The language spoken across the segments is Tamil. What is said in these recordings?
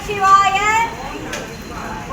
சிவாய.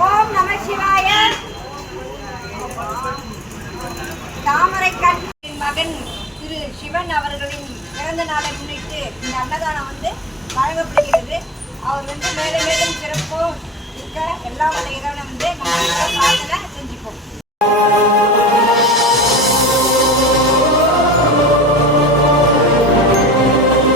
ஓம் நம சிவாய. தாமரைக்கண்ணின் மகன் திரு சிவன் அவர்களின் பிறந்த நாளை முன்னிட்டு இந்த அன்னதானம் வழங்கப்படுகிறது. அவர் மேலும் மேலும் சிறப்போம் இருக்க எல்லா இறைவனை நம்ம பிரார்த்தனை செஞ்சுப்போம்.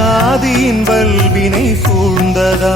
ஆதியின் வல்வினை சூழ்ந்ததா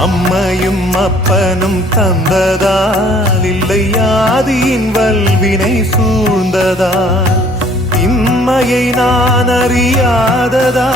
அம்மையும் அப்பனும் தந்ததால் இல்லை ஆதியின் வல்வினை சூழ்ந்ததா இம்மையை நான் அறியாததா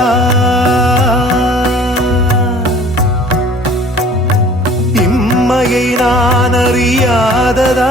இம்மையை நான் அறியாததா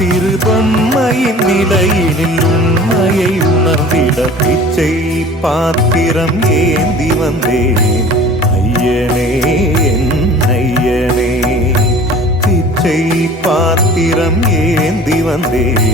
சிறு பொம்மையின் நிலையினில் உண்மையை உணர்ந்திட பிச்சை பாத்திரம் ஏந்தி வந்தேன் ஐயனே என் ஐயனே பிச்சை பாத்திரம் ஏந்தி வந்தேன்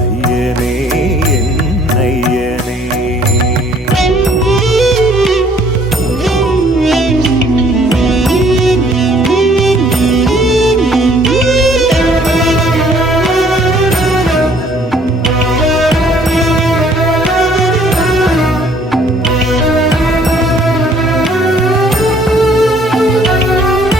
ஐயனே என் ஐயனே.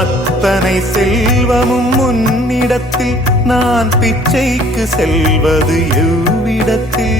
அத்தனை செல்வமும் முன்னிடத்தில் நான் பிச்சைக்கு செல்வது எவ்விடத்தில்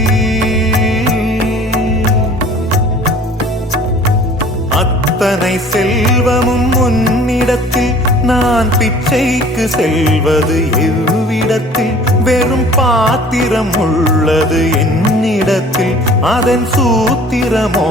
அத்தனை செல்வமும் முன்னிடத்தில் நான் பிச்சைக்கு செல்வது எவ்விடத்தில் வெறும் பாத்திரம் உள்ளது என்னிடத்தில் அதன் சூத்திரமோ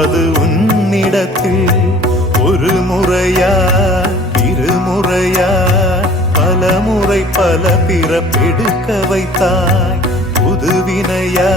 அது உன்னிடத்தில் ஒரு முறையா இருமுறையா பல முறை பல பிறப்பெடுக்க வைத்தாய் புதுவினையா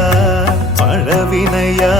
பழவினையா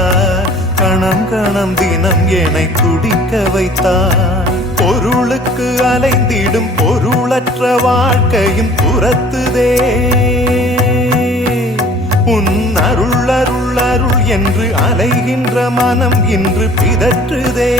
கணம் கணம் தினம் என்னை துடிக்க வைத்தாய் பொருளுக்கு அலைந்திடும் பொருளற்ற வாழ்க்கையும் துரத்துதே உன் அருள் அருள் அருள் என்று அலைகின்ற மனம் இன்று பிதற்றுதே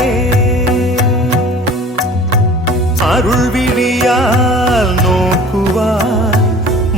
அருள் விழியால் நோக்குவாய்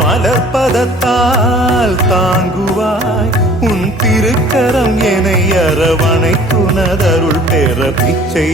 மலர்பதத்தால் தாங்குவாய் உன் திருக்கரம் என்னை அரவணைக்குனதருள் பெற பிச்சை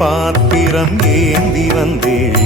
பாத்திரம் ஏந்தி வந்தேன்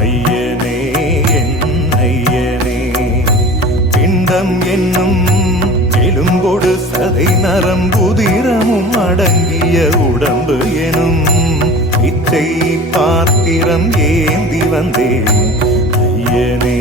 ஐயனே என் ஐயனே. பிண்டம் என்னும் எலும்பொடு சதை நரம்புதிரமும் அடங்கிய உடம்பு எனும் பிச்சை பாத்திரம் ஏந்தி வந்தேன் ஐயனே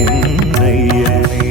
என் ஐயனே.